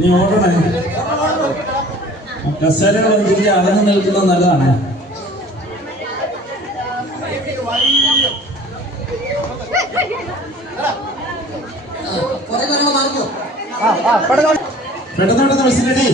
നീ ഓടണേ. കസേരകൾ ഒന്നിച്ച് അകന്നു നിൽക്കുന്നത് നല്ലതാണ്. പെട്ടെന്ന് പെട്ടെന്ന് വിളിച്ചിട്ടേ.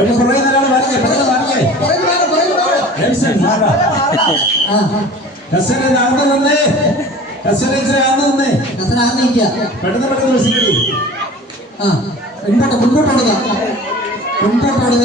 ഒരു കുറേ നേരം വരഞ്ഞേ, പെട്ടെന്ന് വരഞ്ഞേ. കസേര ആകുന്ന നിന്നേ, കസേര ആകുന്ന നിന്നേ, പെട്ടെന്ന് പെട്ടെന്ന് വിളിച്ചിട്ടേ. മുൻപോട്ടോടുക.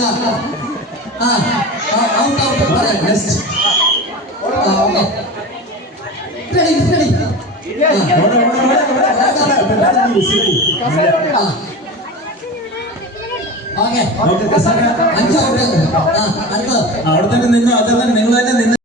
അവിടെ തന്നെ നിന്നു, അത് തന്നെ നിങ്ങൾ തന്നെ നിന്ന്.